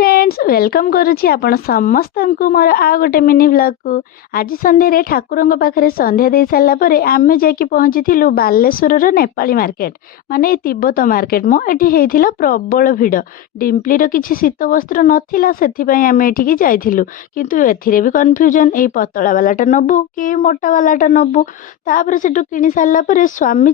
Friends welcome करुच्ची आपण समस्त को मोर आ गोटे मिनी ब्लॉग को आज संध्यारे ठाकुर पाखे संध्या दे सारा पर आम जाकि पहुँची बालेश्वर नेपाली मार्केट माने तिब्बत मार्केट मो ये प्रबल भिड़ डिम्पलीर किसी शीत वस्त्र नाला से आम ये जाइलु किंतु एथिरे भी कन्फ्यूजन ये पतला वालाटा नबु कि मोटा वालाटा नबु तापर से किणी सारापर स्वामी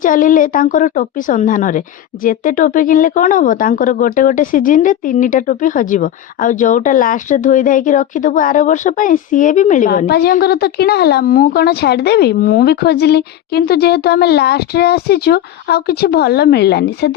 चलिले टोपी संधान में जेते टोपी किनले कौन हम तांकर गोटे गोटे सीजन रे 3टा टोपी हजिबो आ जोटा लास्ट धोई धाई रखीदेबू आर वर्ष सी भी मिल बापा झीर तो किणा है मु कौन छाड़देवी मु भी खोजिली किंतु जेहेतु आम लास्ट रे आसीचु आ किछि भल मिललानी से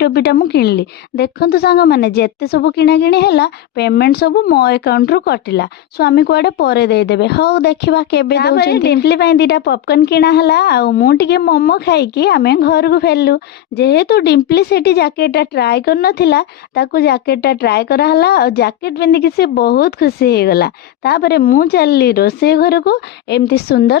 टोपीटा मु किणली देखंतु सांग माने जेते सब किणा किणी है पेमेंट सब मो अकाउंट रु कटिला स्वामी कुआडे परे दे देबे हौ देखिबा केबे दउछन डिम्पली पई 2टा पॉपकॉर्न किणा हला आ मु टिके मोमो खाइकी आमे घर को फेरलु जेहेतु डिम्पली सेठी जैकेटा ट्राए कर नथिला ताकू जैकेटा ट्राए कराला और जैकेट पिंधिकी से बहुत खुशी हो गला तापरे मु चलली रोसे घर को एमती सुंदर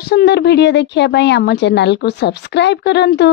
सुंदर वीडियो देखिया पई आम चैनल को सब्सक्राइब करंतु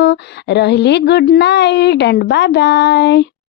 रहिली good night and bye bye.